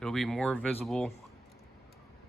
It'll be more visible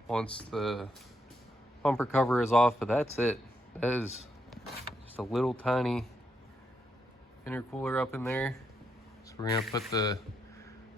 once the bumper cover is off, but that's it. That is just a little tiny intercooler up in there. So we're gonna put the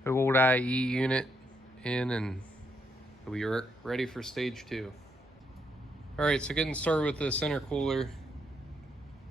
old IE unit in and we are ready for stage 2. All right, so getting started with this intercooler.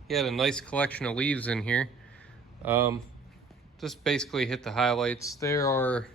He had a nice collection of leaves in here. Just basically hit the highlights. There are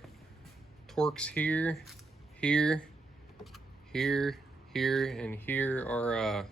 Torx here, here, here, here, and here are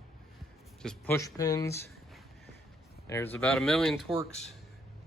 just push pins. There's about 1 million Torx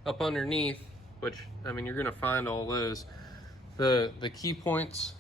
up underneath, which, I mean, you're gonna find all those. The key points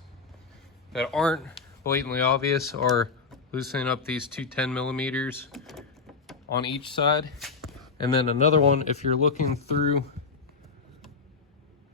that aren't blatantly obvious are loosening up these two 10 millimeters on each side. And then another one, if you're looking through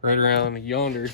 right around yonder,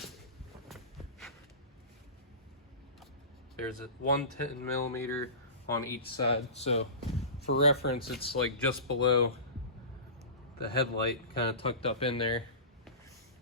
there's a 110 millimeter on each side. So for reference, it's like just below the headlight, kind of tucked up in there.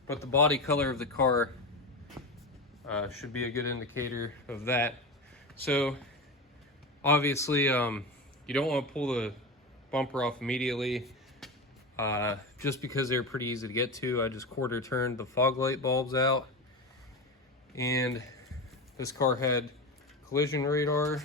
But the body color of the car should be a good indicator of that. So obviously, you don't want to pull the bumper off immediately. Just because they're pretty easy to get to, I just quarter turned the fog light bulbs out. And this car had collision radar,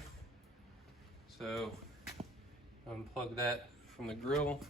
so unplug that from the grill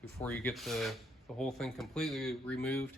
before you get the whole thing completely removed.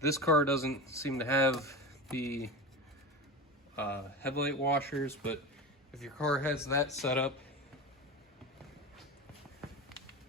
This car doesn't seem to have the headlight washers, but if your car has that set up,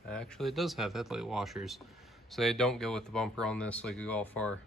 actually it does have headlight washers, so they don't go with the bumper on this like a Golf R.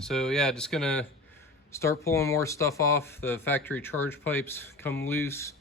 So yeah, just gonna start pulling more stuff off. The factory charge pipes come loose,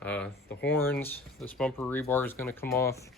the horns, this bumper rebar is gonna come off,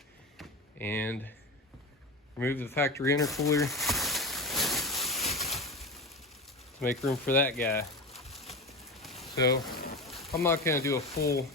and remove the factory intercooler to make room for that guy. So I'm not gonna do a full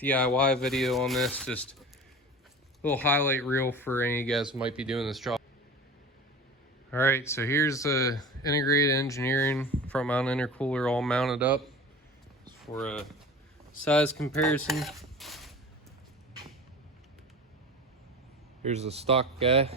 DIY video on this, just a little highlight reel for any of you guys who might be doing this job. All right, so here's the integrated engineering front mount intercooler all mounted up for a size comparison. Here's the stock guy.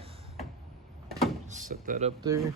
Set that up there.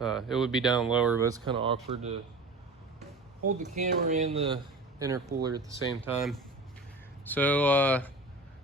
It would be down lower, but it's kind of awkward to hold the camera and the intercooler at the same time. So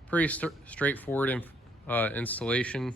pretty straightforward installation.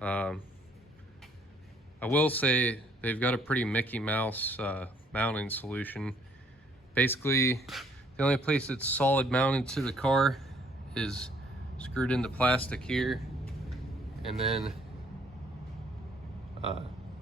I will say they've got a pretty Mickey Mouse mounting solution. Basically, the only place it's solid mounted to the car is screwed into plastic here, and then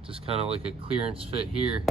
just kind of like a clearance fit here.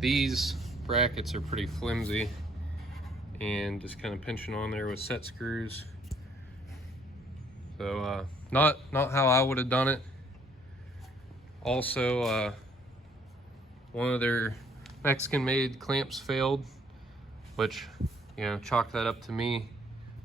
These brackets are pretty flimsy and just kind of pinching on there with set screws. So not how I would have done it. Also, one of their Mexican made clamps failed, which, you know, chalk that up to me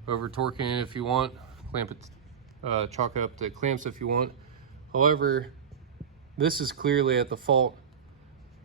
over torquing it if you want, clamp it, chalk it up to clamps if you want. However, this is clearly at the fault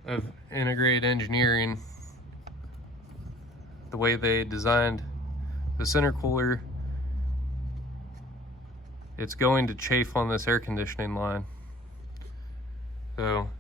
of integrated engineering. The way they designed this intercooler, it's going to chafe on this air conditioning line. So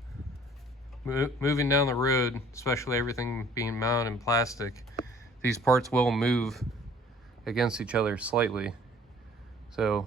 moving down the road, especially everything being mounted in plastic, these parts will move against each other slightly. So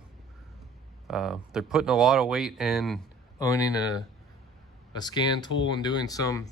they're putting a lot of weight in owning a scan tool and doing some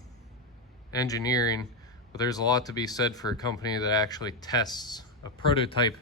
engineering, but there's a lot to be said for a company that actually tests a prototype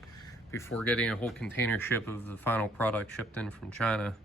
before getting a whole container ship of the final product shipped in from China.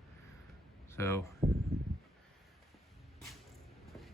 So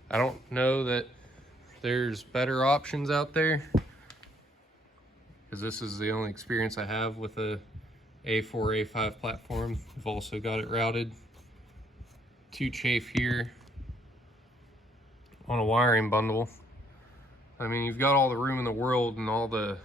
I don't know that there's better options out there, because this is the only experience I have with a A4, A5 platform. I've also got it routed to chafe here on a wiring bundle. I mean, you've got all the room in the world and all the,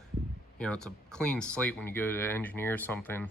you know, it's a clean slate when you go to engineer something.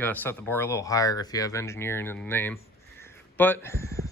gotta set the bar a little higher if you have engineering in the name. But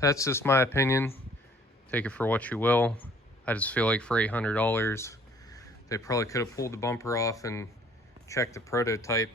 that's just my opinion. Take it for what you will. I just feel like for $800, they probably could have pulled the bumper off and checked the prototype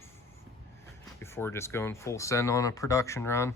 before just going full send on a production run.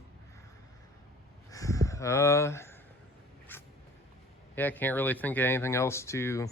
Yeah, I can't really think of anything else to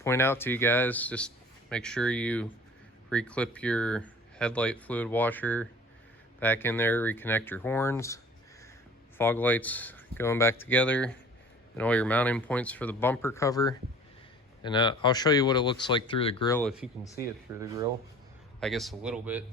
point out to you guys. Just make sure you reclip your headlight fluid washer back in there, reconnect your horns, fog lights going back together, and all your mounting points for the bumper cover. And I'll show you what it looks like through the grill, if you can see it through the grill. I guess a little bit.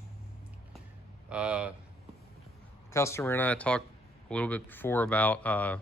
Customer and I talked a little bit before about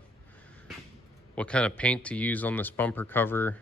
what kind of paint to use on this bumper cover,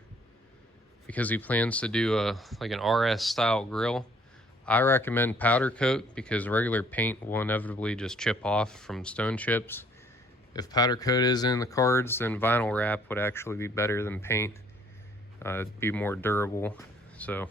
because he plans to do like an RS style grill. I recommend powder coat because regular paint will inevitably just chip off from stone chips. If powder coat is in the cards, then vinyl wrap would actually be better than paint. It'd be more durable. So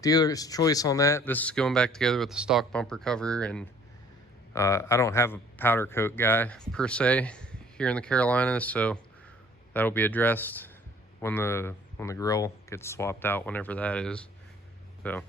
dealer's choice on that. This is going back together with the stock bumper cover, and I don't have a powder coat guy per se here in the Carolinas, so that'll be addressed when the grill gets swapped out, whenever that is. So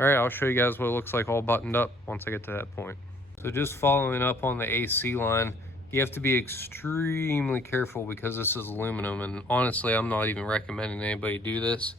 all right, I'll show you guys what it looks like all buttoned up once I get to that point. So just following up on the AC line, you have to be extremely careful because this is aluminum, and honestly, I'm not even recommending anybody do this,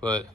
but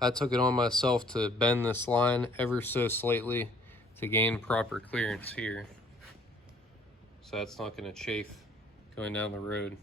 I took it on myself to bend this line ever so slightly to gain proper clearance here. So that's not gonna chafe going down the road.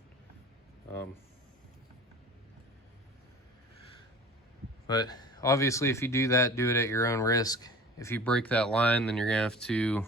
But obviously, if you do that, do it at your own risk. If you break that line, then you're gonna have to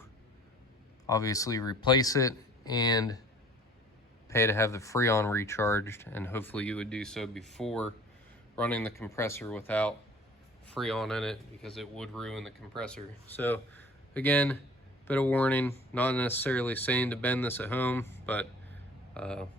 obviously replace it and pay to have the Freon recharged, and hopefully you would do so before running the compressor without Freon in it, because it would ruin the compressor. So again, bit of warning, not necessarily saying to bend this at home, but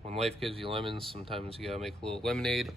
when life gives you lemons, sometimes you gotta make a little lemonade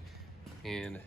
and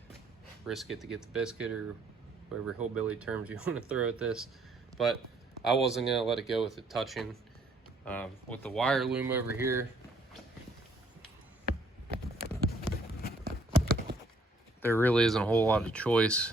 risk it to get the biscuit, or whatever hillbilly terms you want to throw at this. But I wasn't gonna let it go with it touching. With the wire loom over here, there really isn't a whole lot of choice,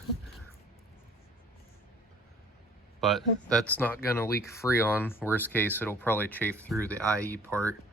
but that's not gonna leak Freon. Worst case, it'll probably chafe through the IE part.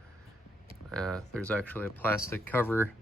There's actually a plastic cover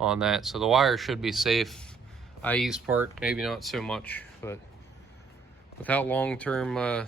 on that, so the wire should be safe. IE's part, maybe not so much, but without long-term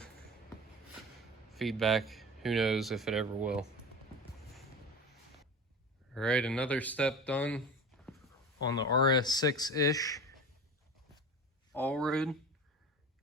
feedback, who knows if it ever will. All right, another step done on the RS6-ish Allroad.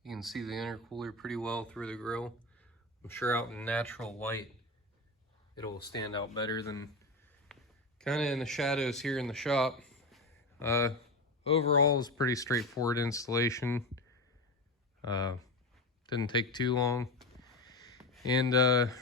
You can see the intercooler pretty well through the grill. I'm sure out in natural light, it'll stand out better than kind of in the shadows here in the shop. Overall, it's pretty straightforward installation. Didn't take too long, and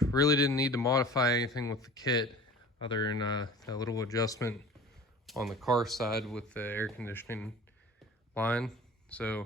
really didn't need to modify anything with the kit other than that little adjustment on the car side with the air conditioning line. So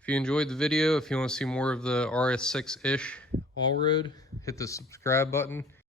if you enjoyed the video, if you want to see more of the RS6-ish Allroad, hit the subscribe button.